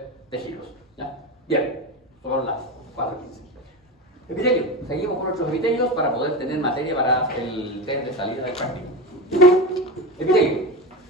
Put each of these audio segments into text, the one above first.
hacer tejidos. ¿Ya? Bien, son las 4:15. Epitelio. Seguimos con nuestros epitelios para poder tener materia para el test de salida del práctico. Epitelio.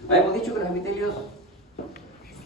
Habíamos dicho que los epitelios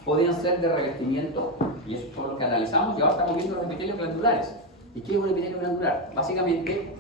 podían ser de revestimiento, y eso fue lo que analizamos, y ahora estamos viendo los epitelios glandulares. ¿Y qué es un epitelio glandular? Básicamente,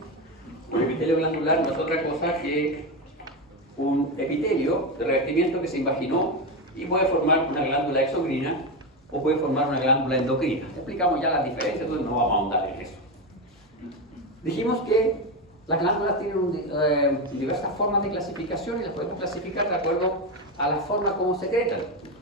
un epitelio glandular no es otra cosa que un epitelio de revestimiento que se invaginó y puede formar una glándula exocrina o puede formar una glándula endocrina. Explicamos ya las diferencias, entonces no vamos a ahondar en eso. Dijimos que las glándulas tienen diversas formas de clasificación y las podemos clasificar de acuerdo a la forma como secretan.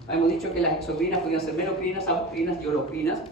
Hemos dicho que las exocrinas podían ser merocrinas, apocrinas y orocrinas,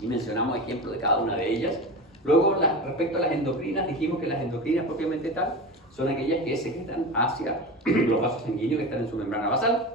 y mencionamos ejemplos de cada una de ellas. Luego, respecto a las endocrinas, dijimos que las endocrinas propiamente tal son aquellas que secretan hacia los vasos sanguíneos que están en su membrana basal.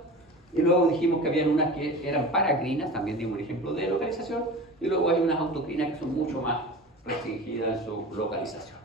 Y luego dijimos que habían unas que eran paracrinas, también dimos un ejemplo de localización, y luego hay unas autocrinas que son mucho más restringidas en su localización.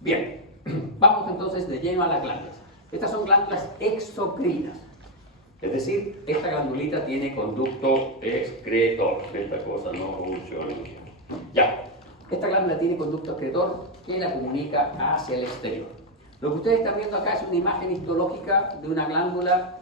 Bien, vamos entonces de lleno a las glándulas. Estas son glándulas exocrinas. Es decir, esta glandulita tiene conducto excretor. Esta cosa no funciona. Ya. Esta glándula tiene conducto excretor que la comunica hacia el exterior. Lo que ustedes están viendo acá es una imagen histológica de una glándula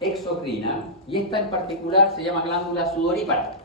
exocrina, y esta en particular se llama glándula sudorípara.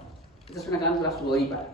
Esta es una glándula sudorípara.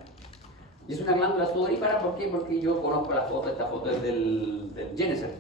Y es una glándula sudorípara, ¿por qué? Porque yo conozco la foto, esta foto es del Geneser,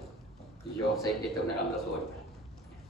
y yo sé que esta es una glándula sudorípara.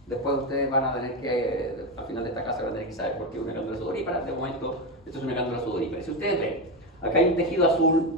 Después ustedes van a tener que, al final de esta clase van a tener que saber por qué es una glándula sudorípara. De momento, esto es una glándula sudorípara. Si ustedes ven, acá hay un tejido azul,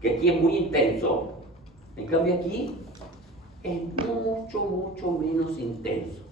que aquí es muy intenso. En cambio aquí es mucho menos intenso.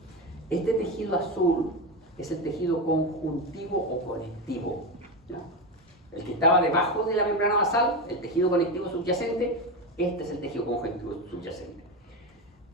Este tejido azul es el tejido conjuntivo o conectivo, ¿ya? El que estaba debajo de la membrana basal, el tejido conectivo subyacente, este es el tejido conjuntivo subyacente.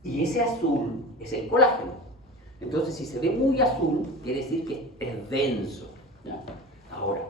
Y ese azul es el colágeno. Entonces, si se ve muy azul, quiere decir que es denso, ¿ya? Ahora,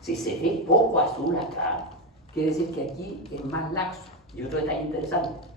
si se ve poco azul acá, quiere decir que aquí es más laxo. Y otro detalle interesante,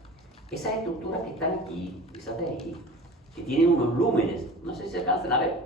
esas estructuras que están aquí, esas de aquí, que tienen unos lúmenes, no sé si se alcanzan a ver,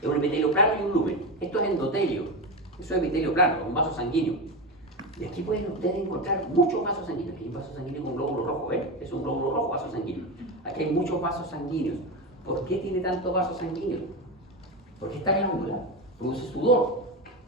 es un epitelio plano y un lumen. Esto es endotelio, eso es epitelio plano, un vaso sanguíneo. Y aquí pueden ustedes encontrar muchos vasos sanguíneos. Aquí hay un vaso sanguíneo con glóbulo rojo, ¿ven? Es un glóbulo rojo, vaso sanguíneo. Aquí hay muchos vasos sanguíneos. ¿Por qué tiene tantos vasos sanguíneos? Porque esta glándula produce sudor.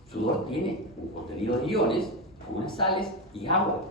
Sudor tiene un contenido de iones, unas sales y agua.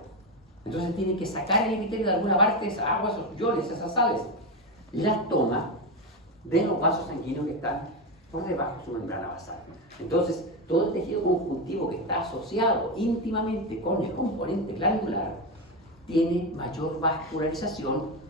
Entonces tiene que sacar el epitelio de alguna parte, esa agua, esos iones, esas sales, y las toma de los vasos sanguíneos que están por debajo de su membrana basal. Entonces, todo el tejido conjuntivo que está asociado íntimamente con el componente glandular tiene mayor vascularización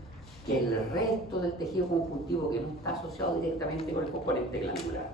que el resto del tejido conjuntivo que no está asociado directamente con el componente glandular.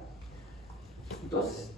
Entonces,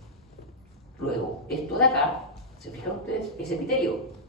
luego, esto de acá, ¿se fijan ustedes? Es epitelio.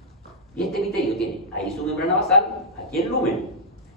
Y este epitelio tiene ahí su membrana basal, aquí el lumen.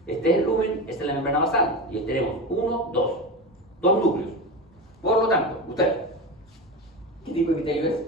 Este es el lumen, esta es la membrana basal. Y tenemos dos núcleos. Por lo tanto, ustedes, ¿qué tipo de epitelio es?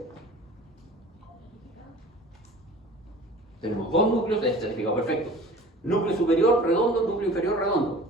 Tenemos dos núcleos, este certificado perfecto. Núcleo superior redondo, núcleo inferior redondo.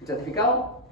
¿El certificado?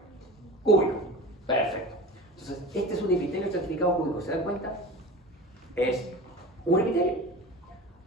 Cúbico. Perfecto. Entonces, este es un epitelio certificado cúbico. ¿Se dan cuenta? Es un epitelio.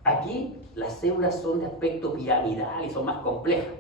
Aquí las células son de aspecto piramidal y son más complejas.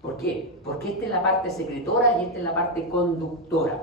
¿Por qué? Porque esta es la parte secretora y esta es la parte conductora.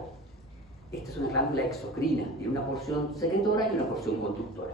Esta es una glándula exocrina, tiene una porción secretora y una porción conductora.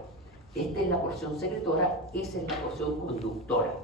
Esta es la porción secretora, esa es la porción conductora.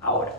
Ahora,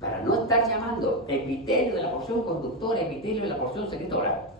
para no estar llamando epitelio de la porción conductora, epitelio de la porción secretora,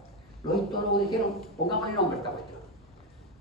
los histólogos dijeron, pongámosle nombre a esta cuestión.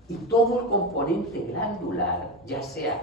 Y todo el componente glandular, ya sea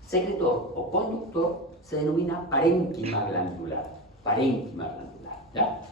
secretor o conductor, se denomina parénquima glandular. Parénquima glandular, ¿ya?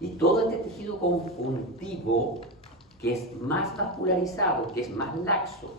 Y todo este tejido conjuntivo, que es más vascularizado, que es más laxo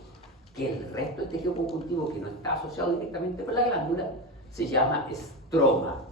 que el resto del tejido conjuntivo que no está asociado directamente con la glándula, se llama estroma.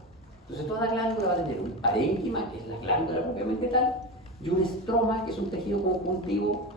Entonces toda glándula va a tener un parénquima, que es la glándula propiamente tal, y un estroma, que es un tejido conjuntivo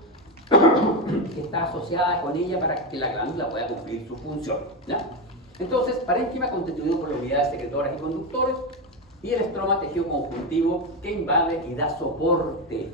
que está asociada con ella para que la glándula pueda cumplir su función, ¿ya? Entonces, parénquima constituido por las unidades secretoras y conductores, Y el estroma, tejido conjuntivo que invade y da soporte.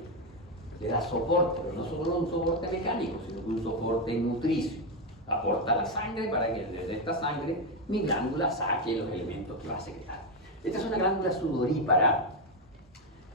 Le da soporte, pero no solo un soporte mecánico, sino un soporte nutricio. Aporta la sangre para que desde esta sangre mi glándula saque los elementos que va a secretar. Esta es una glándula sudorípara.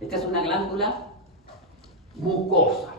Esta es una glándula mucosa.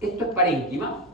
Esto es parénquima.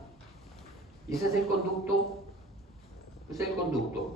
Y ese es el conducto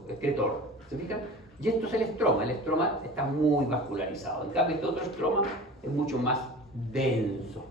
excretor. ¿Se fijan? Y esto es el estroma. El estroma está muy vascularizado. En cambio, este otro estroma es mucho más denso.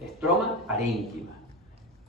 Estroma parénquima.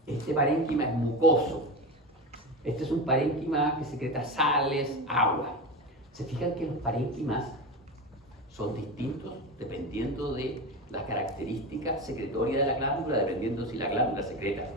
Este parénquima es mucoso. Este es un parénquima que secreta sales, agua. ¿Se fijan que los parénquimas son distintos dependiendo de las características secretorias de la glándula, dependiendo si la glándula secreta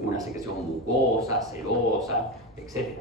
una secreción mucosa, serosa, etc.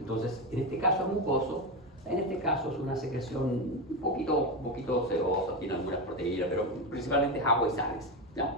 Entonces, en este caso es mucoso, en este caso es una secreción un poquito serosa, tiene algunas proteínas, pero principalmente es agua y sales. ¿Ya?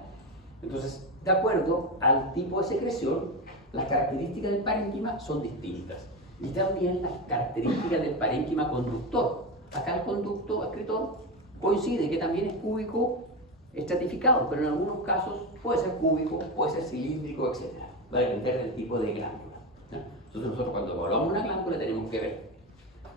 Entonces, de acuerdo al tipo de secreción, las características del parénquima son distintas. Y también las características del parénquima conductor. Acá el conducto excretor coincide que también es cúbico estratificado, pero en algunos casos puede ser cúbico, puede ser cilíndrico, etc. Va a depender del tipo de glándula. ¿Ya? Entonces nosotros cuando evaluamos una glándula tenemos que ver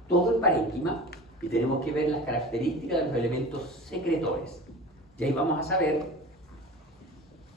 todo el parénquima y tenemos que ver las características de los elementos secretores. Y ahí vamos a saber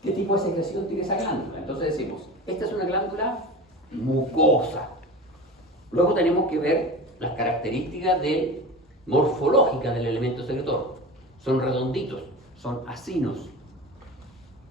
qué tipo de secreción tiene esa glándula. Entonces decimos, esta es una glándula mucosa. Luego tenemos que ver las características morfológicas del elemento secretor. Son redonditos, son acinos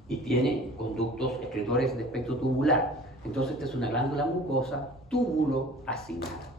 y tiene conductos excretores de espectro tubular. Entonces esta es una glándula mucosa túbulo-acinada.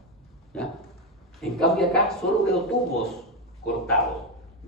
¿Ya? En cambio acá solo veo tubos cortados.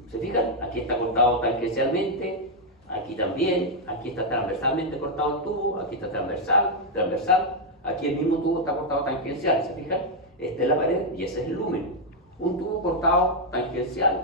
¿Se fijan? Aquí está cortado tangencialmente, aquí también, aquí está transversalmente cortado el tubo, aquí está transversal, aquí el mismo tubo está cortado tangencial. ¿Se fijan? Esta es la pared y ese es el lumen. Un tubo cortado tangencial.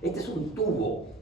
Este es un tubo.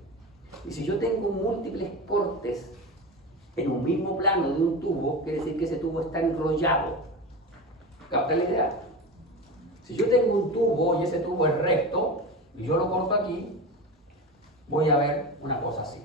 Y si yo tengo múltiples cortes en un mismo plano de un tubo, quiere decir que ese tubo está enrollado. ¿Capta la idea? Si yo tengo un tubo y ese tubo es recto, y yo lo corto aquí, voy a ver una cosa así.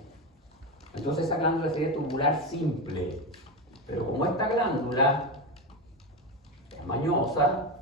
Entonces esa glándula sería tubular simple. Pero como esta glándula es mañosa,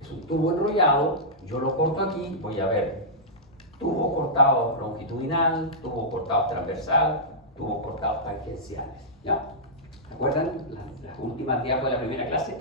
es un tubo enrollado, yo lo corto aquí, voy a ver tubo cortado longitudinal, tubo cortado transversal, tubos cortados tangenciales. ¿Ya? ¿Recuerdan las últimas diapos de la primera clase?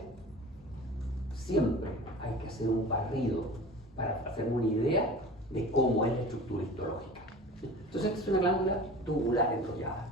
Siempre hay que hacer un barrido para hacerme una idea de cómo es la estructura histológica. Entonces esta es una glándula tubular enrollada.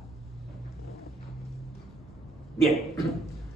Bien,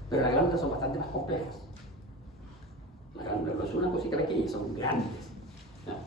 pero las glándulas son bastante más complejas. Las glándulas no son una cosita pequeña, son grandes. ¿Ya?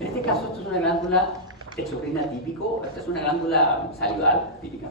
En este caso, esto es una glándula exocrina típico, esta es una glándula salival típica,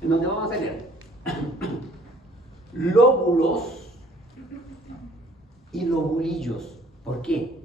en donde vamos a tener lóbulos y lobulillos. ¿Por qué?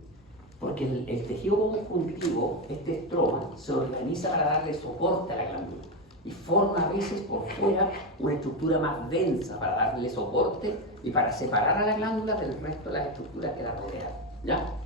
Porque el tejido conjuntivo, este estroma, se organiza para darle soporte a la glándula y forma a veces por fuera una estructura más densa para darle soporte y para separar a la glándula del resto de las estructuras que la rodean. ¿Ya?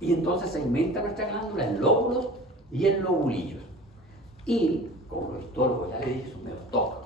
Y entonces segmenta nuestra glándula en lóbulos y en lobulillos. Y, como los histólogos ya le dije, son medio toca,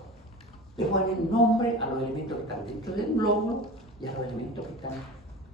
le ponen nombre a los elementos que están dentro de un lóbulo y a los elementos que están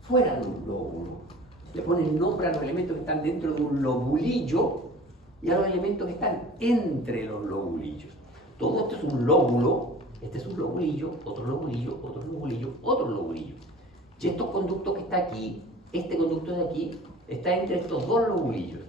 fuera de un lóbulo. Le ponen nombre a los elementos que están dentro de un lobulillo y a los elementos que están entre los lobulillos. Todo esto es un lóbulo, este es un lobulillo, otro lobulillo, otro lobulillo, otro lobulillo. Y estos conductos que está aquí, este conducto de aquí, está entre estos dos lobulillos.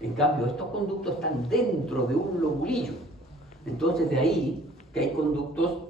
En cambio, estos conductos están dentro de un lobulillo. Entonces, de ahí que hay conductos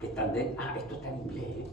que están dentro. Esto está en inglés.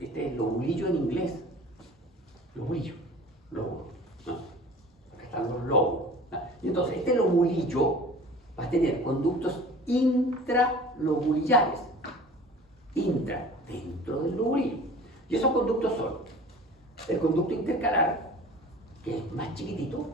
Este es lobulillo en inglés. Lobulillo. Lóbulo. ¿No? Acá están los lóbulos. ¿No? Y entonces, este lobulillo va a tener conductos intralobulillares. Dentro del lobulillo. Y esos conductos son el conducto intercalar, que es más chiquitito,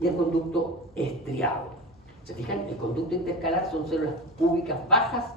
y el conducto estriado. ¿Se fijan? El conducto intercalar son células cúbicas bajas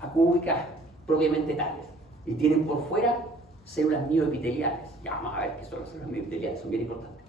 a cúbicas propiamente tales, y tienen por fuera células mioepiteliales. Ya vamos a ver qué son las células epiteliales, son bien importantes.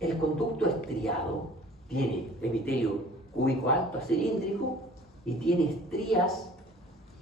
El conducto estriado tiene epitelio cúbico alto a cilíndrico y tiene estrías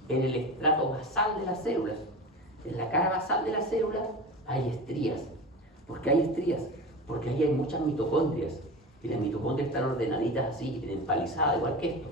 en el estrato basal de las células. En la cara basal de la célula hay estrías. ¿Por qué hay estrías? Porque ahí hay muchas mitocondrias. Y las mitocondrias están ordenaditas así, empalizadas, igual que esto.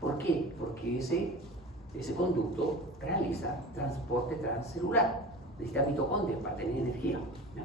¿Por qué? Porque ese conducto realiza transporte transcelular. Necesita mitocondrias para tener energía. ¿Ya?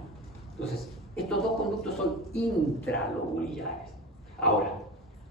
Entonces, estos dos conductos son intralobulillares. Ahora,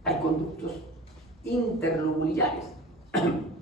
hay conductos interlobulillares.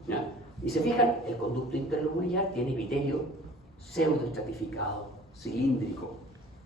¿Ya? Y se fijan, el conducto interlobulillar tiene epitelio pseudoestratificado, cilíndrico,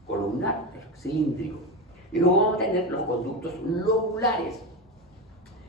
columnar, cilíndrico. Y luego vamos a tener los conductos lobulares.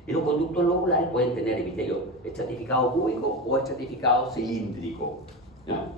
Y los conductos lobulares pueden tener epitelio estratificado cúbico o estratificado cilíndrico. ¿Ya?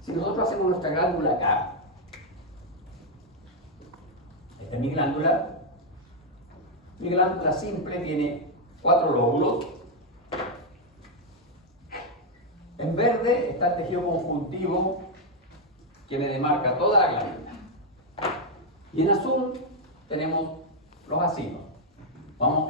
Si nosotros hacemos nuestra glándula acá, esta es mi glándula simple tiene 4 lóbulos. En verde está el tejido conjuntivo que me demarca toda la glándula. Y en azul tenemos los acinos.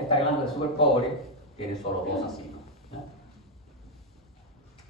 Esta glándula es súper pobre, tiene solo 2 acinos. ¿Ya?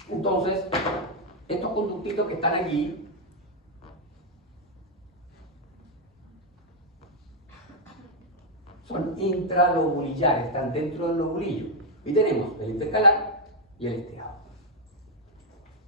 Entonces, estos conductitos que están aquí son intralobulillares, están dentro del lobulillo. Y tenemos el intercalar y el estriado.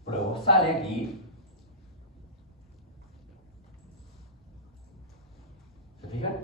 Luego sale aquí. ¿Se fijan?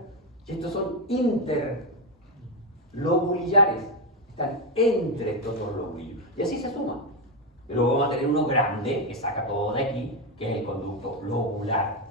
Y estos son interlobulillares. Están entre estos dos lobulillos. Y así se suman. Y luego vamos a tener uno grande que saca todo de aquí, que es el conducto lobular.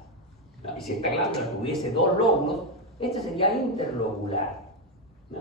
Y si esta glándula tuviese 2 lóbulos, este sería interlobular. ¿No?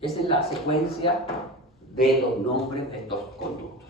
Esa es la secuencia de los nombres de estos conductos.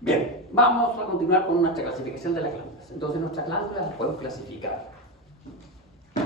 Bien, vamos a continuar con nuestra clasificación de las glándulas. Entonces, nuestras glándulas las podemos clasificar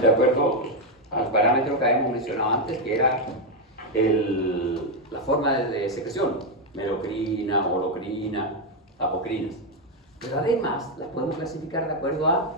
de acuerdo al parámetro que habíamos mencionado antes, que era la forma de secreción: melocrina, holocrina, apocrinas. Pero además las podemos clasificar de acuerdo a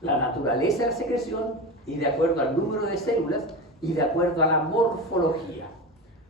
la naturaleza de la secreción y de acuerdo al número de células y de acuerdo a la morfología.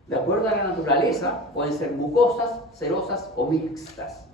De acuerdo a la naturaleza, pueden ser mucosas, serosas o mixtas.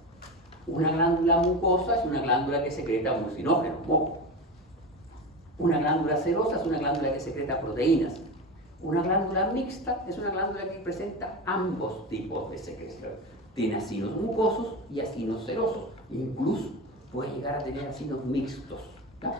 Una glándula mucosa es una glándula que secreta mucinógeno, moco. Una glándula serosa es una glándula que secreta proteínas. Una glándula mixta es una glándula que presenta ambos tipos de secreción. Tiene acinos mucosos y acinos serosos. Incluso puede llegar a tener acinos mixtos. ¿No?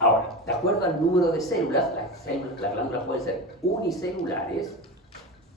Ahora, de acuerdo al número de células, las glándulas pueden ser unicelulares.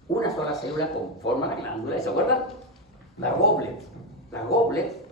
Una sola célula conforma la glándula. ¿Se acuerdan? La goblet. La goblet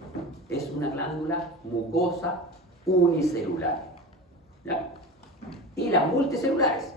es una glándula mucosa unicelular. ¿Ya? Y las multicelulares.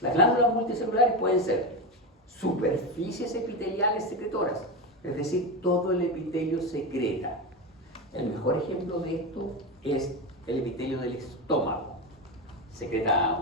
Las glándulas multicelulares pueden ser superficies epiteliales secretoras, es decir, todo el epitelio secreta. El mejor ejemplo de esto es el epitelio del estómago. Secreta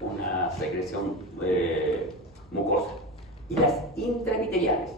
una secreción mucosa. Y las intraepiteliales.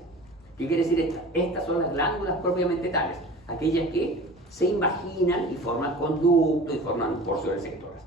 ¿Qué quiere decir esta? Estas son las glándulas propiamente tales, aquellas que se imaginan y forman conductos y forman porciones secretoras.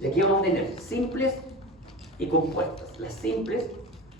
Y aquí vamos a tener simples y compuestas. Las simples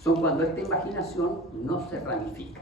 son cuando esta invaginación no se ramifica.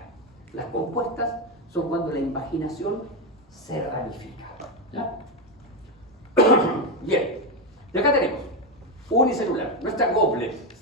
Las compuestas son cuando la invaginación se ramifica. ¿Ya? Bien, y acá tenemos unicelular, nuestra goblet.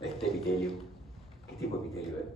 Este epitelio, ¿qué tipo de epitelio es?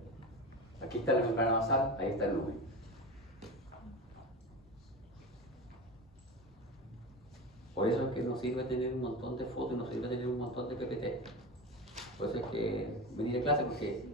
Aquí está la membrana basal, ahí está el núcleo. Por eso es que no sirve tener un montón de fotos y no sirve tener un montón de PPT. Por eso es que venir a clase, porque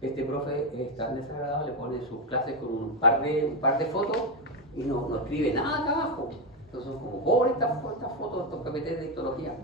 este profe es tan desagradable, pone sus clases con un par de fotos y no escribe nada acá abajo. Entonces son como pobres estas fotos, estos PPT de histología.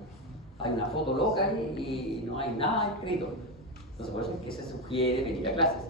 Hay una foto loca ahí y no hay nada escrito. Entonces por eso es que se sugiere venir a clases.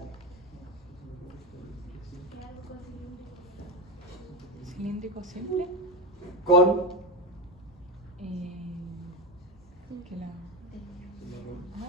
¿Cilíndrico simple? Con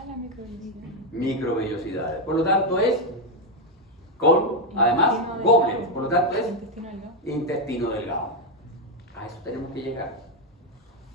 La microvellosidad. Microvellosidades. Por lo tanto es con, además, goblet. Por lo tanto es intestino delgado. A eso tenemos que llegar.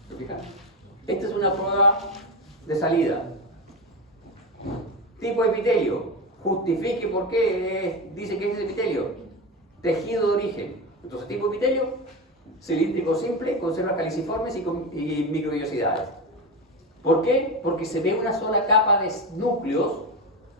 ¿Se fijan? Esta es una prueba de salida. Tipo de epitelio. Justifique por qué dice que es epitelio. Tejido de origen. Entonces, tipo de epitelio, cilíndrico simple, con células caliciformes y microvellosidades. ¿Por qué? Porque se ve una sola capa de núcleos,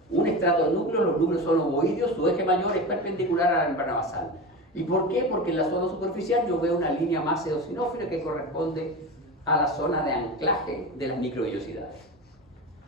un estrato de núcleos, los núcleos son ovoideos, su eje mayor es perpendicular a la membrana basal. ¿Y por qué? Porque en la zona superficial yo veo una línea más eosinófila que corresponde a la zona de anclaje de las microvellosidades.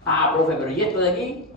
Ah, profe, pero ¿y esto de aquí?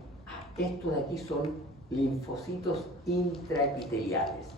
Esto de aquí son linfocitos intraepiteliales.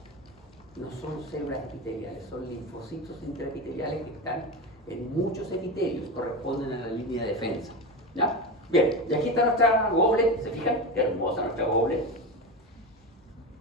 No son células epiteliales, son linfocitos intraepiteliales que están en muchos epitelios, corresponden a la línea de defensa. ¿Ya? Bien, y aquí está nuestra goblet, ¿se fijan? Qué hermosa nuestra goblet.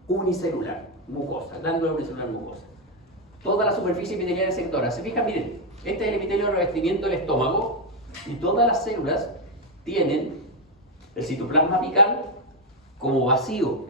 Unicelular, mucosa, glándula unicelular mucosa. Toda la superficie epitelial sectora. ¿Se fijan? Miren, este es el epitelio de revestimiento del estómago y todas las células tienen el citoplasma apical como vacío.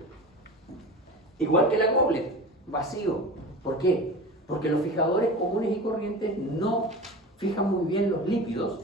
Igual que la goblet, vacío. ¿Por qué? Porque los fijadores comunes y corrientes no fijan muy bien los lípidos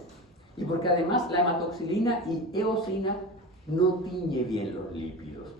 y porque además la hematoxilina y eosina no tiñe bien los lípidos.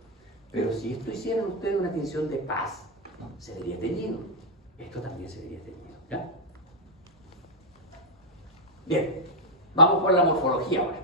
Pero si esto hicieran ustedes una tinción de paz, se vería teñido. Esto también se vería teñido. ¿Ya? Bien, vamos por la morfología ahora.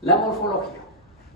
La morfología.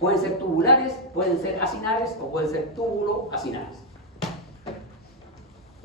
Pueden ser tubulares, pueden ser acinares o pueden ser túbulo-acinares.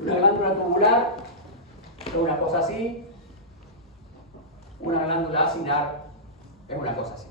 Una glándula tubular es una cosa así. Una glándula acinar es una cosa así.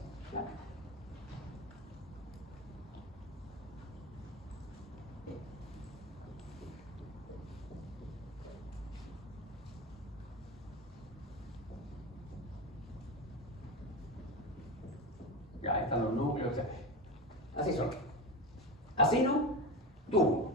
Ya están los núcleos, etc. Así son. Acino, túbulo.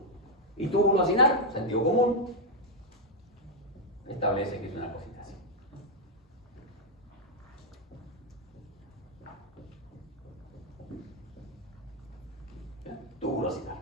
Y túbulo acinar, sentido común, establece que es una cosita así. Túbulo acinar.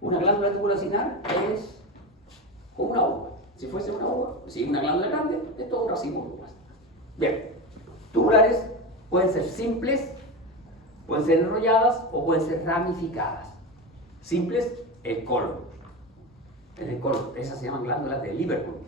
Una glándula tubular acinar es como una uva. Si fuese una uva, si una glándula grande, es todo un racimo de uvas. Bien, tubulares pueden ser simples, pueden ser enrolladas o pueden ser ramificadas. Simples, el colon. En el colon, esas se llaman glándulas de Liverpool.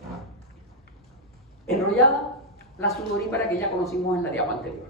Enrollada, la sudorípara que ya conocimos en la diapo anterior.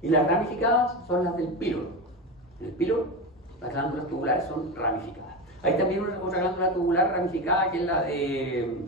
Y las ramificadas son las del píloro. En el píloro, las glándulas tubulares son ramificadas. Hay también otra glándula tubular ramificada que es la de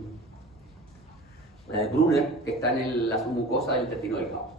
Brunner, que está en la submucosa del intestino delgado.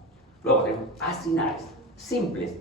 Luego tenemos acinares, simples,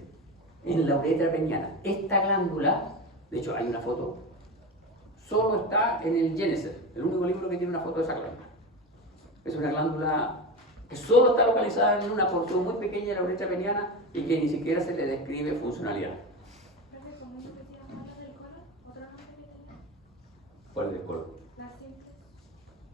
en la uretra peniana. Esta glándula, de hecho hay una foto, solo está en el Genesis, el único libro que tiene una foto de esa glándula. Es una glándula que solo está localizada en una porción muy pequeña de la uretra peniana y que ni siquiera se le describe funcionalidad. ¿Cómo es que se llama la del colon? ¿Otro nombre que tenía? ¿Cuál es el colon? Las simples,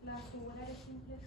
las tubulares simples.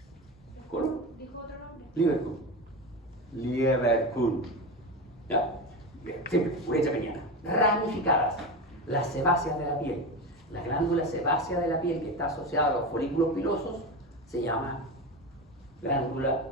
¿Colon? ¿Dijo otro nombre? Liverpool. Liverpool. ¿Ya? Bien, siempre, uretra peniana. Ramificadas. Las sebáceas de la piel. La glándula sebácea de la piel que está asociada a los folículos pilosos se llama glándula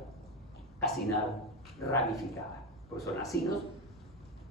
acinar ramificada. Porque son acinos,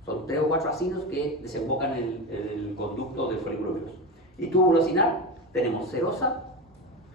son 3 o 4 acinos que desembocan en el conducto del folículo piloso. Y túbulo acinar, tenemos serosa,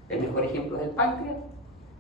el mejor ejemplo es el páncreas,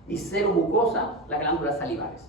y seromucosa, las glándulas salivares.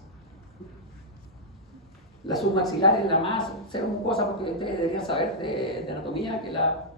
La submaxilar es la más seromucosa porque ustedes deberían saber de anatomía que la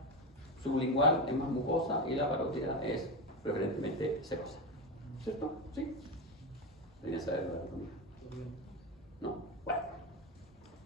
sublingual es más mucosa y la parótida es preferentemente serosa. ¿Cierto? ¿Sí? Deberían saber de anatomía. ¿No? Bueno.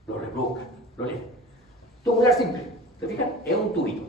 Lo reproduzcan, lo leen. Tubular simple, ¿se fijan? Es un tubito.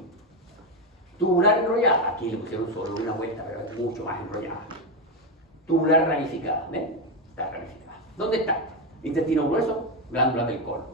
Tubular enrollada, aquí le pusieron solo una vuelta, pero es mucho más enrollada. Tubular ramificada, ¿ven? Está ramificada. ¿Dónde está? Intestino grueso, glándulas del colon.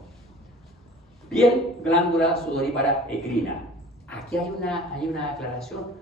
Piel, glándula sudorípara ecrina. Aquí hay una aclaración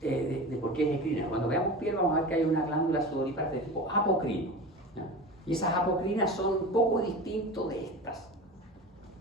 de por qué es ecrina. Cuando veamos piel vamos a ver que hay una glándula sudorípara de tipo apocrino. ¿Ya? Y esas apocrinas son un poco distintos de estas.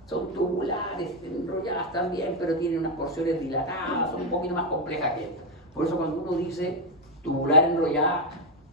Son tubulares, enrolladas también, pero tienen unas porciones dilatadas, son un poquito más complejas que estas. Por eso cuando uno dice tubular enrollada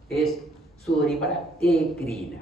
es sudorípara ecrina.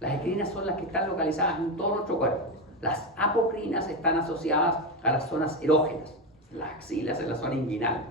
Las ecrinas son las que están localizadas en todo nuestro cuerpo. Las apocrinas están asociadas a las zonas erógenas, las axilas, en la zona inguinal.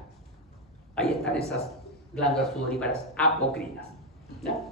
Ahí están esas glándulas sudoríparas apocrinas. ¿Ya?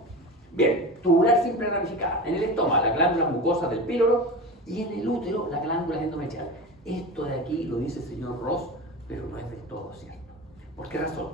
Bien, tubular simple ramificada. En el estómago, las glándulas mucosas del píloro y en el útero, las glándulas endometriales. Esto de aquí lo dice el señor Ross, pero no es del todo cierto. ¿Por qué razón?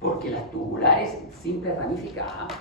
Porque las tubulares simple ramificadas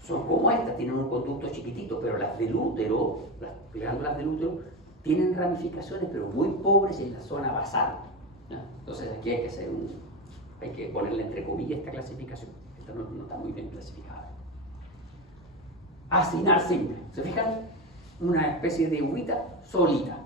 son como estas, tienen un conducto chiquitito, pero las del útero, las glándulas del útero, tienen ramificaciones, pero muy pobres en la zona basal. ¿Ya? Entonces aquí hay que ponerle entre comillas esta clasificación. Esta no está muy bien clasificada. Acinar simple. ¿Se fijan? Una especie de uvita solita.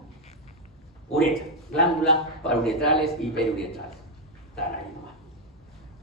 Uretra. Glándulas paruretrales y periuretrales. Están ahí nomás.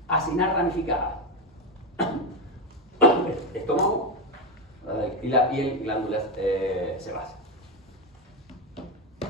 Acinar ramificada. Estómago y la piel, glándulas sebáceas.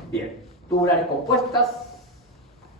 Bien. Tubulares compuestas.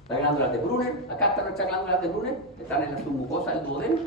Las glándulas de Brunner. Acá están nuestras glándulas de Brunner. Están en la submucosa del duodeno.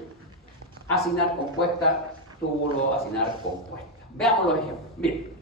Acinar compuesta. Túbulo acinar compuesta. Veamos los ejemplos. Bien.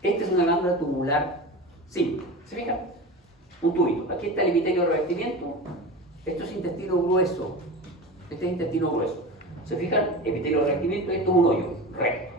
Esta es una glándula tubular simple. ¿Se fijan? Un tubito. Aquí está el epitelio de revestimiento. Esto es intestino grueso. Este es intestino grueso. ¿Se fijan? Epitelio de revestimiento. Esto es un hoyo recto.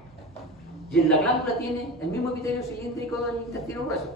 Y en la glándula tiene el mismo epitelio cilíndrico del intestino grueso,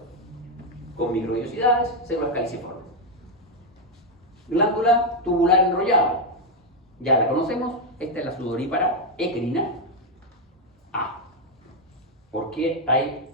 con microvellosidades, células caliciformes. Glándula tubular enrollada. Ya la conocemos. Esta es la sudorípara ecrina A. ¿Por qué hay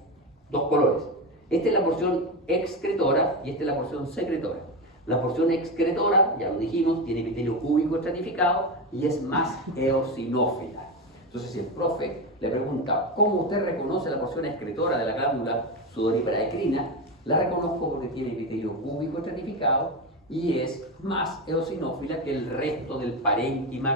dos colores? Esta es la porción excretora y esta es la porción secretora. La porción excretora, ya lo dijimos, tiene epitelio cúbico estratificado y es más eosinófila. Entonces, si el profe le pregunta cómo usted reconoce la porción excretora de la glándula sudorípara ecrina, la reconozco porque tiene epitelio cúbico estratificado y es más eosinófila que el resto del parénquima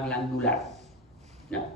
glandular. ¿Ya?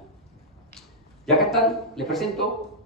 Y acá están, les presento,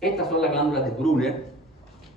estas son las glándulas de Brunner.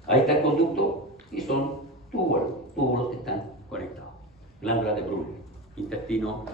Ahí está el conducto y son túbulos que están conectados. Glándulas de Brunner, intestino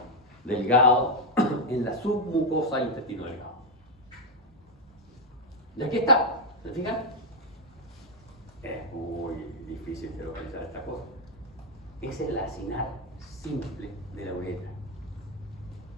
delgado, en la submucosa del intestino delgado. Y aquí está, ¿se fijan? Es muy difícil de localizar esta cosa. Es el acinar simple de la uretra.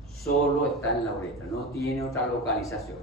Solo está en la uretra, no tiene otra localización.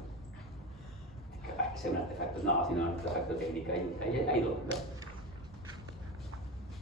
Es capaz que sea un artefacto, no, sino un artefacto técnico, hay dos, ¿verdad?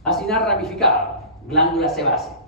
Acinar ramificada, glándula sebácea.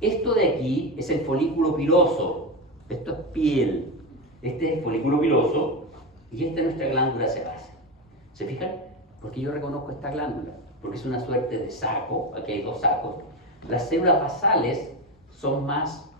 Esto de aquí es el folículo piloso, esto es piel, este es el folículo piloso y esta es nuestra glándula sebácea. ¿Se fijan? Porque yo reconozco esta glándula, porque es una suerte de saco, aquí hay dos sacos. Las células basales son más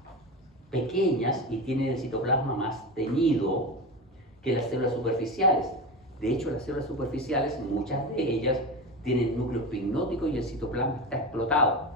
pequeñas y tienen el citoplasma más teñido que las células superficiales. De hecho, las células superficiales, muchas de ellas, tienen núcleos pignóticos y el citoplasma está explotado.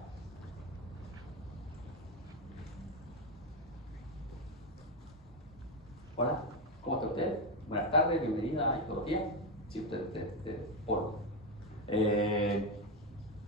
Hola, ¿cómo está usted? Buenas tardes, bienvenida a Histología. Sí, usted, por.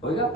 Oiga,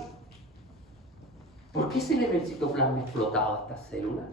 ¿por qué se le ve el citoplasma explotado a estas células?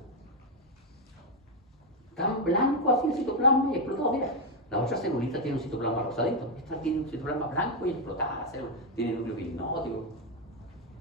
Tan blanco así el citoplasma y explotado, mira. La otra celulita tiene un citoplasma rosadito. Esta tiene un citoplasma blanco y explotada la célula. Tiene núcleo pignótico.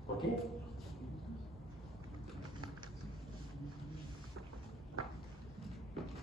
¿Por qué?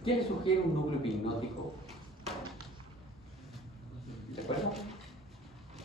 ¿Quién le sugiere un núcleo pignótico? ¿De acuerdo?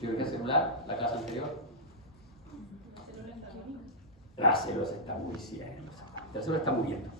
Biología celular, la clase anterior. La célula se está muriendo. La célula está muriendo.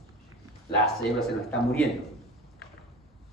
La célula se nos está muriendo.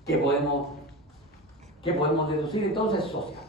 ¿Qué podemos deducir entonces? Social.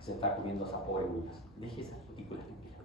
Se está comiendo esa pobre muñeca. Deje esas cutículas tranquilas.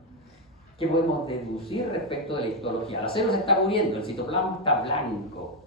¿Qué podemos deducir respecto de la histología? La célula se está muriendo, el citoplasma está blanco.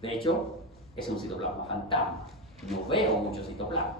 De hecho, es un citoplasma fantasma. No veo mucho citoplasma.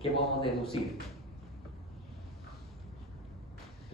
¿Qué podemos deducir?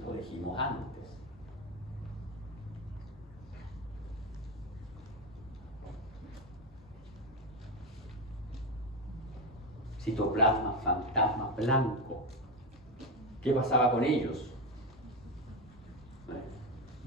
Lo dijimos antes. citoplasma fantasma blanco. ¿Qué pasaba con ellos? Bueno,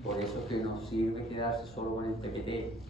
por eso es que no sirve quedarse solo con el PPT.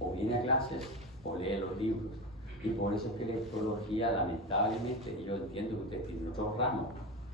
O viene a clases o lee los libros. Y por eso es que la histología, lamentablemente, y yo entiendo que ustedes tienen otros ramos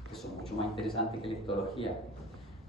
que son mucho más interesantes que la histología,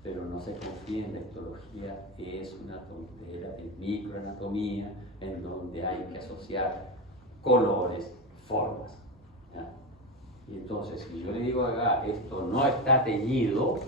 pero no se confíen, la histología es una tontera de microanatomía en donde hay que asociar colores, formas. ¿Ya? Y entonces, si yo le digo acá, esto no está teñido,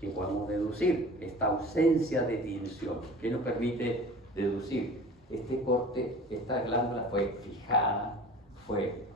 ¿qué podemos deducir? Esta ausencia de tinción, ¿qué nos permite deducir? Este corte, esta glándula fue fijada, fue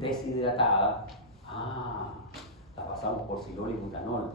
deshidratada, la pasamos por silol y butanol.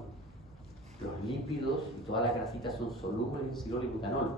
Los lípidos y todas las grasitas son solubles en silol y butanol.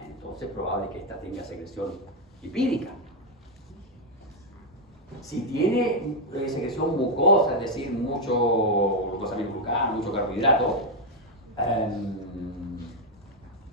Entonces es probable que esta tenga secreción lipídica. Si tiene secreción mucosa, es decir, mucho glucosaminobucano, mucho carbohidrato,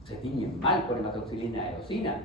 se tiñen mal con hematoxilina eosina.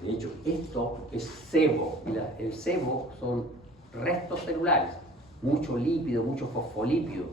De hecho, esto es sebo. Mira, el sebo son restos celulares, mucho lípido, mucho fosfolípido.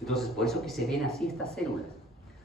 Entonces, por eso que se ven así estas células.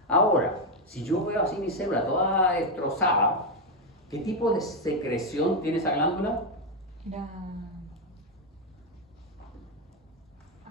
Ahora, si yo veo así mi célula toda destrozada, ¿qué tipo de secreción tiene esa glándula? Era.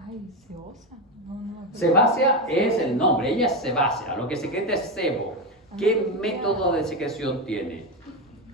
Ay, sebosa. No. Sebácea es el nombre, ella es sebácea, lo que secreta es sebo. ¿Qué método de secreción tiene?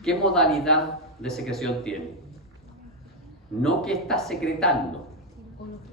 ¿Qué modalidad de secreción tiene? No que está secretando,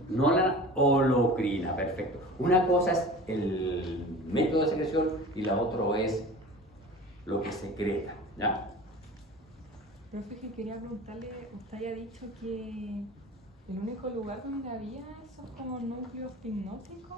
no la holocrina, perfecto. Una cosa es el método de secreción y la otra es lo que secreta, ¿ya? Profe, que quería preguntarle, usted haya dicho que el único lugar donde había esos como núcleos pignóticos.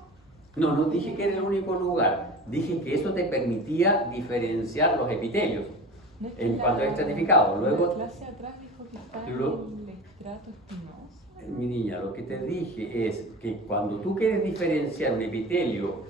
No dije que era el único lugar, dije que eso te permitía diferenciar los epitelios No es que en cuanto a estratificado. Luego, la clase atrás dijo que estaba en el estrato espinoso. mi niña, lo que te dije es que cuando tú quieres diferenciar un epitelio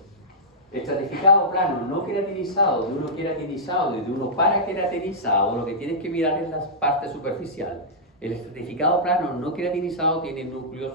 estratificado plano, no queratinizado, de uno queratinizado y de uno paraqueratinizado, lo que tienes que mirar es la parte superficial. El estratificado plano no queratinizado tiene núcleos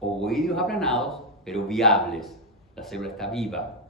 ovoideos aplanados, pero viables. La célula está viva.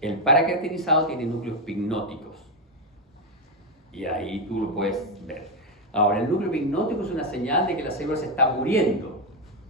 El paraqueratinizado tiene núcleos pignóticos. Y ahí tú lo puedes ver. Ahora, el núcleo pignótico es una señal de que la célula se está muriendo.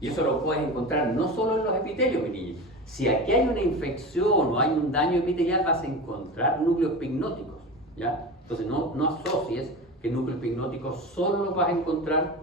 Y eso lo puedes encontrar no solo en los epitelios, mi niño. Si aquí hay una infección o hay un daño epitelial, vas a encontrar núcleos pignóticos, ¿ya? Entonces no asocies que núcleos pignóticos solo los vas a encontrar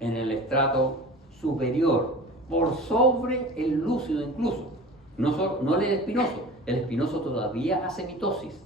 en el estrato superior, por sobre el lúcido incluso. No el espinoso. El espinoso todavía hace mitosis.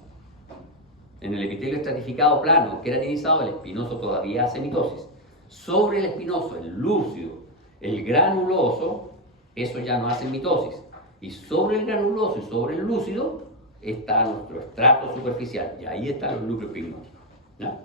En el epitelio estratificado plano, queratinizado, el espinoso todavía hace mitosis. Sobre el espinoso, el lúcido, el granuloso, eso ya no hace mitosis. Y sobre el granuloso y sobre el lúcido está nuestro estrato superficial. Y ahí están los núcleos pignóticos. ¿Ya?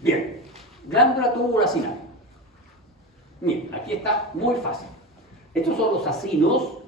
Bien, glándula tubulacinal. Miren, aquí está muy fácil. Estos son los acinos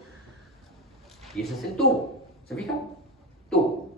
y ese es el tubo. ¿Se fijan? Tubo.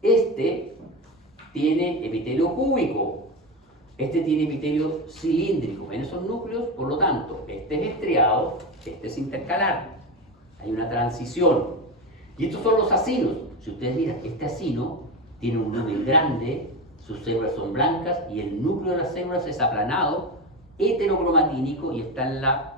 Este tiene epitelio cúbico. Este tiene epitelio cilíndrico. En esos núcleos, por lo tanto, este es estriado, este es intercalar. Hay una transición. Y estos son los acinos. Si ustedes miran, este acino tiene un lumen grande, sus células son blancas y el núcleo de las células es aplanado, heterocromatínico y está en la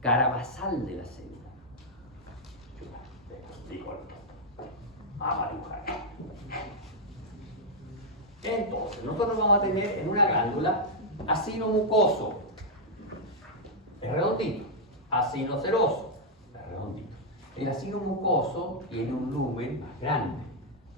cara basal de la célula. Entonces, nosotros vamos a tener en una glándula acino mucoso, es redondito, acino seroso, es redondito. El acino mucoso tiene un lumen más grande.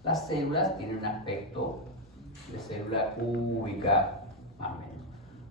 Las células tienen un aspecto de célula cúbica, más o menos.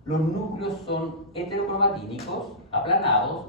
Los núcleos son heterocromatínicos, aplanados,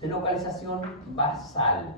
de localización basal.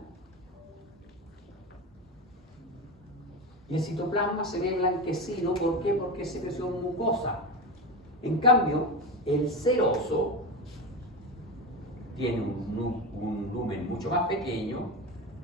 Y el citoplasma se ve blanquecino, ¿por qué? Porque es secreción mucosa. En cambio, el seroso tiene un lumen mucho más pequeño,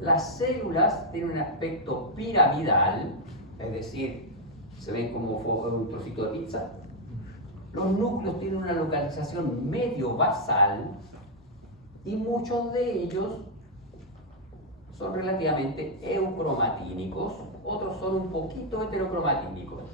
las células tienen un aspecto piramidal, es decir, se ven como un trocito de pizza. Los núcleos tienen una localización medio basal y muchos de ellos son relativamente eucromatínicos, otros son un poquito heterocromatínicos.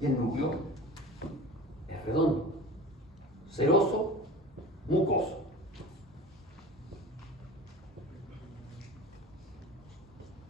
Y el núcleo es redondo, seroso, mucoso.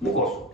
Mucoso,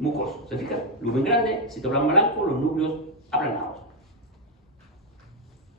mucoso. ¿Se fijan? Lumen grande, citoplasma blanco, los núcleos aplanados.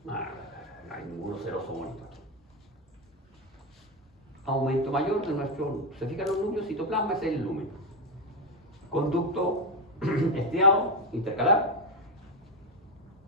No hay ninguno seroso bonito aquí. Aumento mayor de nuestro, ¿se fijan los núcleos? Citoplasma es el lumen. Conducto estriado, intercalar.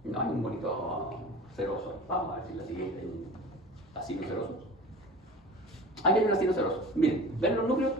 No hay un bonito seroso. Vamos a decir la siguiente. Acinos cerosos. Aquí hay un acino ceroso. Miren, ¿ven los núcleos?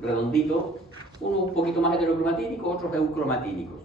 Redonditos, uno un poquito más heterocromatínico, otros eucromatínicos.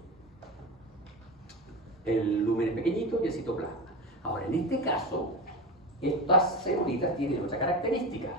El lumen es pequeñito y el citoplasma. Ahora, en este caso, estas celulitas tienen otra característica.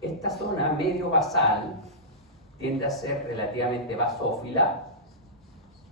Esta zona medio basal tiende a ser relativamente basófila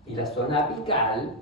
y la zona apical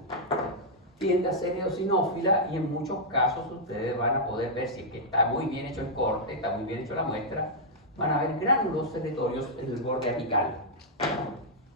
tiende a ser eosinófila, y en muchos casos ustedes van a poder ver, si es que está muy bien hecho el corte, está muy bien hecho la muestra, van a ver gránulos secretorios en el borde apical.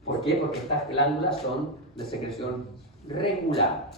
¿Por qué? Porque estas glándulas son de secreción regular,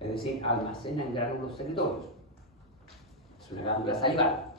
es decir, almacenan gránulos secretorios. Es una glándula salival,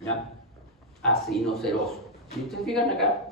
¿ya? Acino ceroso. Y ustedes fijan acá,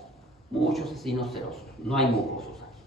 muchos acinos cerosos, no hay mucosos aquí.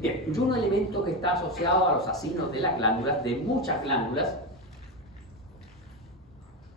Bien, y un elemento que está asociado a los acinos de las glándulas, de muchas glándulas,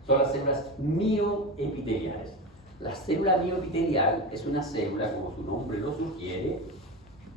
son las células mioepiteliales. La célula mioepitelial es una célula, como su nombre lo sugiere,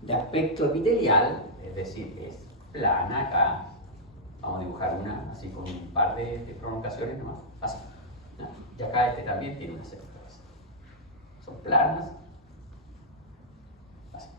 de aspecto epitelial, es decir, es plana acá. Vamos a dibujar una así con un par de prolongaciones nomás, así. ¿No? Y acá este también tiene una célula así. Son planas, así.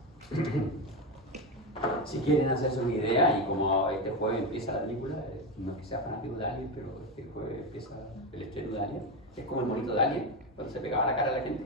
Si quieren hacerse una idea, y como este jueves empieza la película, no es que sea fanático de Alien, pero este jueves empieza el estreno de Alien, es como el monito de Alien, cuando se pegaba a la cara de la gente,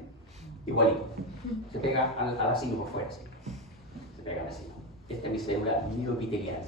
igualito, se pega al asino por fuera, ¿sí? Se pega al asino. Esta es mi célula mioepitelial,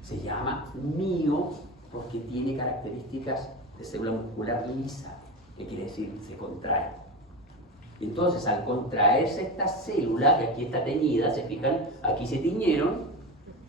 se llama mio porque tiene características de célula muscular lisa, que quiere decir se contrae. Entonces, al contraerse esta célula, que aquí está teñida, se fijan, aquí se tiñeron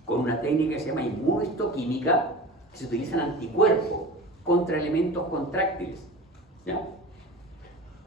con una técnica que se llama inmunohistoquímica, que se utilizan anticuerpos contra elementos contráctiles, ¿ya?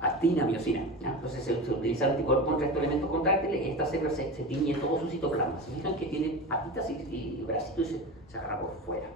Actina, miosina, ¿ya? Entonces se utilizan anticuerpos contra estos elementos contráctiles, y esta célula se tiñe todo su citoplasma. Se fijan que tiene patitas y bracitos y se agarra por fuera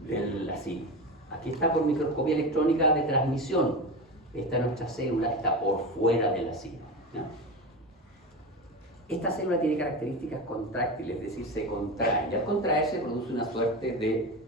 del así. Aquí está por microscopía electrónica de transmisión. Esta nuestra célula está por fuera del asino, ¿no? Esta célula tiene características contráctiles, es decir, se contrae. Y al contraerse produce una suerte de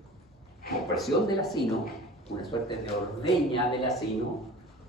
compresión del asino, una suerte de ordeña del asino,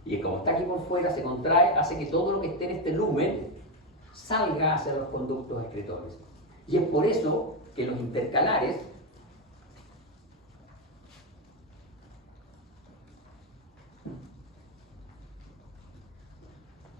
y como está aquí por fuera, se contrae, hace que todo lo que esté en este lumen salga hacia los conductos excretores. Y es por eso que los intercalares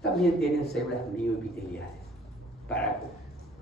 también tienen células mioepiteliales para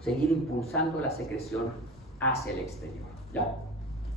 seguir impulsando la secreción hacia el exterior, ¿ya?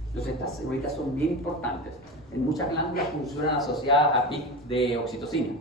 Entonces estas células son bien importantes. En muchas glándulas funcionan asociadas a pic de oxitocina.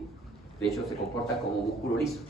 De hecho, se comportan como músculo liso,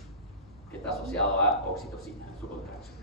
que está asociado a oxitocina en su contracción.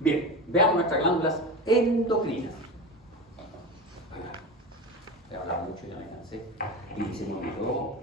Bien, veamos nuestras glándulas endocrinas. He hablado mucho, ya me cansé. Y se me olvidó,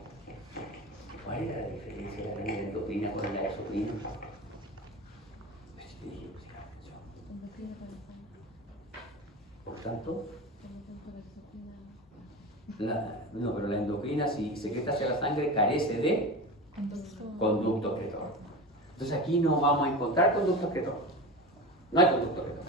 ¿cuál era la diferencia de la glándula endocrina con la exocrina? Por tanto, no, pero la endocrina, si secreta hacia la sangre, carece de conducto excretor. Entonces aquí no vamos a encontrar conducto excretor. No hay conducto excretor.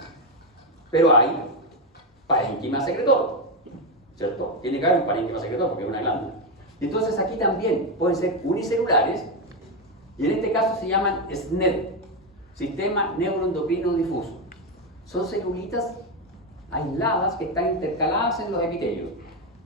Pero hay parénquima secretor, ¿cierto? Tiene que haber un parénquima secretor porque es una glándula. Entonces aquí también pueden ser unicelulares, y en este caso se llaman SNED, Sistema Neuroendocrino Difuso. Son celulitas aisladas que están intercaladas en los epitelios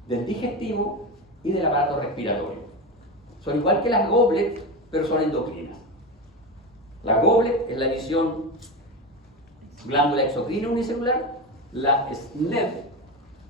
del digestivo y del aparato respiratorio. son igual que las goblet, pero son endocrinas. La goblet es la división glándula exocrina unicelular, la SNED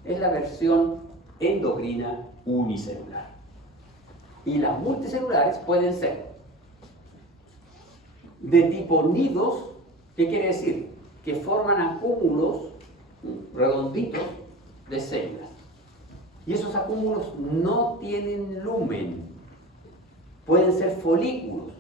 es la versión endocrina unicelular. Y las multicelulares pueden ser de tipo nidos, ¿qué quiere decir? Que forman acúmulos redonditos de células. Y esos acúmulos no tienen lumen. Pueden ser folículos.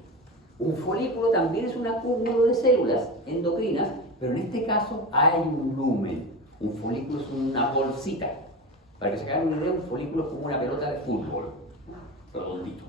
Un folículo también es un acúmulo de células endocrinas, pero en este caso hay un lumen. Un folículo es una bolsita. Para que se hagan una idea, un folículo es como una pelota de fútbol, redondito.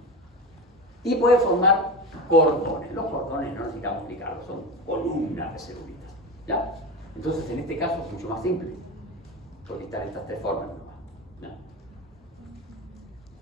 Y puede formar cordones. Los cordones no necesitamos explicarlos, son columnas de celulitas. ¿Ya? Entonces, en este caso es mucho más simple, porque están estas tres formas nomás. ¿Ya?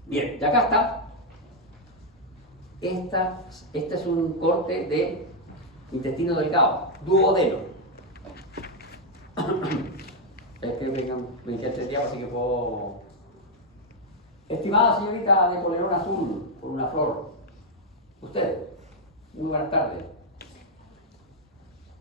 Bien, y acá está. Este es un corte de intestino delgado, duodeno. Es que me quedé 3 días, así que puedo. Estimada señorita de polerón azul, por una flor. Usted, muy buenas tardes.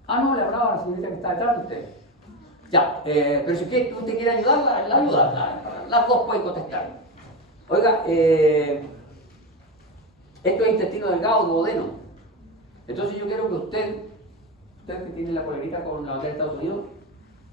Ah, no, le hablaba a la señorita que está detrás de usted. Ya, pero si usted quiere ayudarla, la ayuda. Las dos pueden contestar. Oiga, esto es intestino delgado, duodeno. Entonces yo quiero que usted que tiene la polerita con la bandera de Estados Unidos,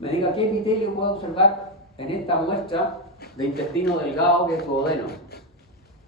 me diga qué epitelio puedo observar en esta muestra de intestino delgado que es duodeno.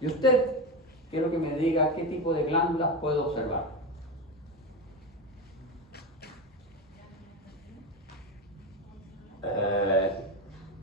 Y usted, quiero que me diga qué tipo de glándulas puedo observar.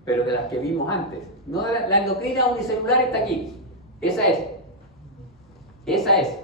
Pero de las que vimos antes. No de la endocrina unicelular está aquí. Esa es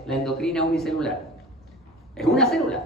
la endocrina unicelular. Es una célula.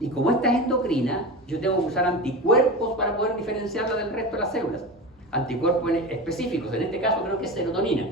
Y como esta es endocrina, yo tengo que usar anticuerpos para poder diferenciarla del resto de las células. Anticuerpos específicos. En este caso creo que es serotonina.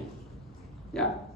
¿Ya?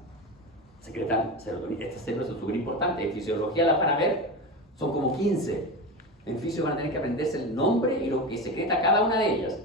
Secretan serotonina. Estas células son súper importantes. En fisiología las van a ver. Son como 15. En fisio van a tener que aprenderse el nombre y lo que secreta cada una de ellas.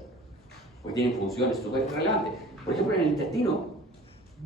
Porque tienen funciones súper relevantes. Por ejemplo, en el intestino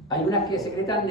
hay unas que secretan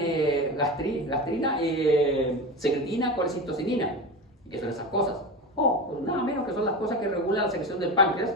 gastrina, secretina, colecistocinina. ¿Qué son esas cosas? Pues nada menos que son las cosas que regulan la secreción del páncreas.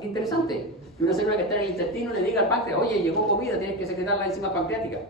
Qué interesante. Que una célula que está en el intestino le diga al páncreas, oye, llegó comida, tienes que secretar la enzima pancreática.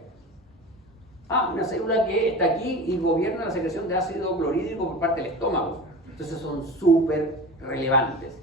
Una célula que está aquí y gobierna la secreción de ácido clorhídrico por parte del estómago. Entonces son súper relevantes.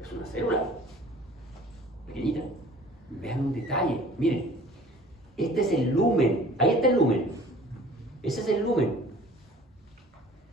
Es una célula pequeñita. Vean un detalle, miren. Este es el lumen. Ahí está el lumen. Ese es el lumen.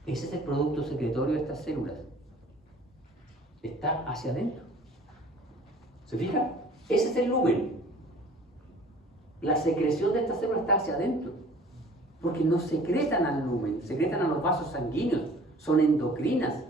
Ese es el producto secretorio de estas células. Está hacia adentro. ¿Se fijan? Ese es el lumen. La secreción de estas células está hacia adentro. Porque no secretan al lumen, secretan a los vasos sanguíneos. Son endocrinas.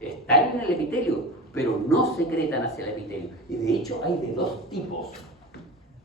Están en el epitelio, pero no secretan hacia el epitelio. Y de hecho hay de dos tipos.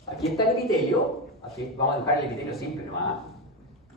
Aquí está el epitelio. Aquí vamos a dejar el epitelio simple, ¿no?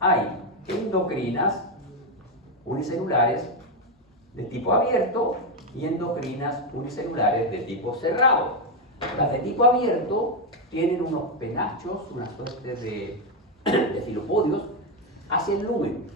Hay endocrinas unicelulares de tipo abierto y endocrinas unicelulares de tipo cerrado. Las de tipo abierto tienen unos penachos, una suerte de filopodios hacia el lumen.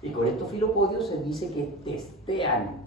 Y con estos filopodios se dice que testean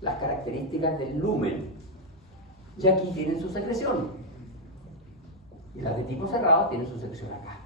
las características del lumen. Y aquí tienen su secreción. Y las de tipo cerrado tienen su secreción acá.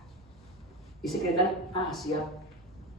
Y secretan hacia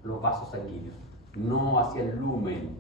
los vasos sanguíneos, no hacia el lumen.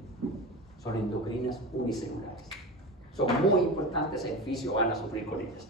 Son endocrinas unicelulares. Son muy importantes en fisio, van a sufrir con ellas.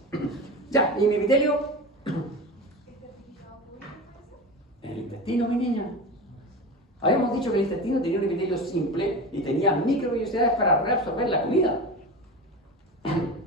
Ya, ¿y mi epitelio? En el intestino, mi niña. Habíamos dicho que el intestino tenía un epitelio simple y tenía microvellosidades para reabsorber la comida.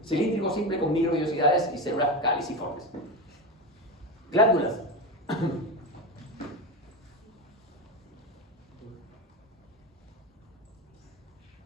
Cilíndrico simple con microvellosidades y células caliciformes. Glándulas.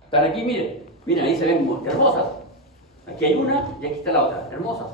Están aquí, miren. Miren, ahí se ven hermosas. Aquí hay una y aquí está la otra. Hermosas.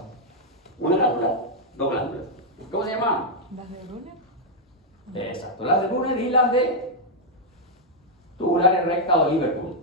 Una glándula, dos glándulas. ¿Cómo se llaman? ¿Las de Brunner? Exacto, las de Brunner y las de tubulares recta o Liverpool.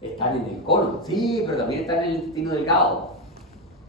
Están en el colon, sí, pero también están en el intestino delgado.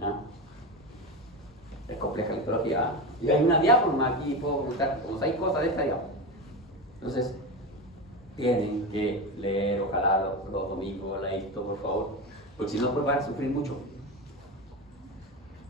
¿Ah? Es compleja la histología. Y hay una diagrama aquí, puedo contar como 6 cosas de esta diagrama. Entonces, tienen que leer, ojalá los domingos, la histo, por favor, porque si no, pues van a sufrir mucho.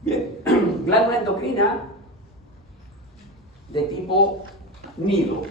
Bien, glándula endocrina de tipo nido.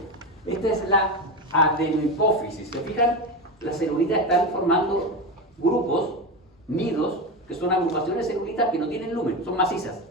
Esta es la adenohipófisis. ¿Se fijan? Las celulitas están formando grupos, nidos, que son agrupaciones de celulitas que no tienen lumen, son macizas.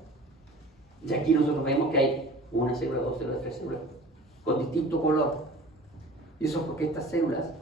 Y aquí nosotros vemos que hay una célula, 2 células, 3 células, con distinto color. Y eso es porque estas células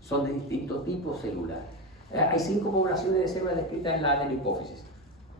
son de distinto tipo celular. Hay 5 poblaciones de células descritas en la adenohipófisis.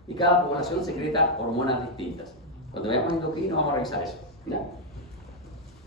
Y cada población secreta hormonas distintas. Cuando veamos endocrino vamos a revisar eso. ¿Ya?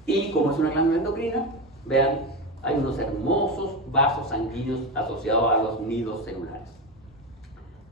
Y como es una glándula endocrina, vean, hay unos hermosos vasos sanguíneos asociados a los nidos celulares.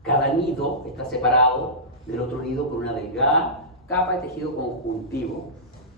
Cada nido está separado del otro nido por una delgada capa de tejido conjuntivo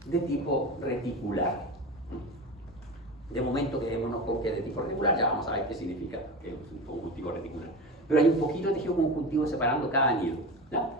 de tipo reticular. De momento quedémonos con que es de tipo reticular, ya vamos a ver qué significa que es un conjuntivo reticular. Pero hay un poquito de tejido conjuntivo separando cada nido. ¿Ya?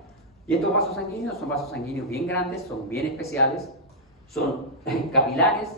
Y estos vasos sanguíneos son vasos sanguíneos bien grandes, son bien especiales, son capilares,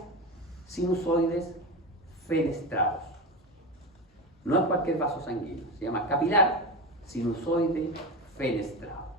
sinusoides, fenestrados. No es cualquier vaso sanguíneo, se llama capilar, sinusoide, fenestrado.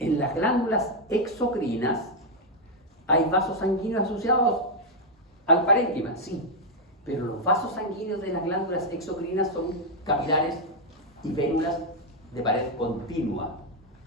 En las glándulas exocrinas hay vasos sanguíneos asociados al parénquima, sí, pero los vasos sanguíneos de las glándulas exocrinas son capilares y vénulas de pared continua.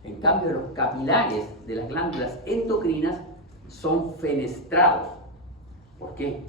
En cambio, los capilares de las glándulas endocrinas son fenestrados. ¿Por qué?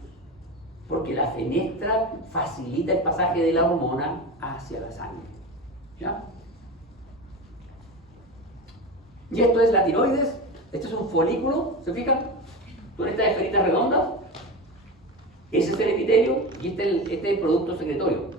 Porque la fenestra facilita el pasaje de la hormona hacia la sangre. ¿Ya? Y esto es la tiroides. Este es un folículo, ¿se fijan? Son estas esferitas redondas. Ese es el epitelio y este es el producto secretorio.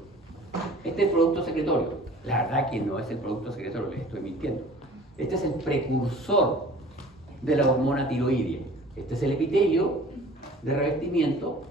Este es el producto secretorio. La verdad que no es el producto secretorio, les estoy mintiendo. Este es el precursor de la hormona tiroidea. Este es el epitelio de revestimiento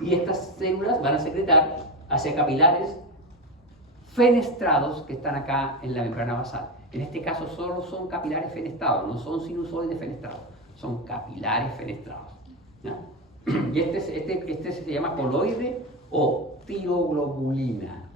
y estas células van a secretar hacia capilares fenestrados que están acá en la membrana basal. En este caso solo son capilares fenestrados, no son sinusoides fenestrados, son capilares fenestrados. ¿Ya? Y este se llama coloide o tiroglobulina,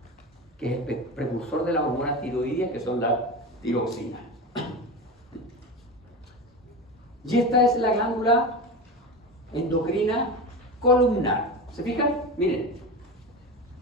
que es el precursor de la hormona tiroidea, que son la tiroxina. Y esta es la glándula endocrina columnar. ¿Se fijan? Miren,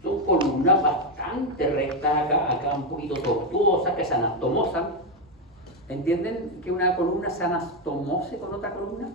son columnas bastante rectas acá un poquito tortuosas, que se anastomosan. ¿Entienden que una columna se anastomose con otra columna?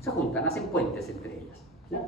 Se juntan, hacen puentes entre ellas. ¿Ya?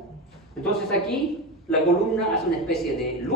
Entonces aquí la columna hace una especie de luz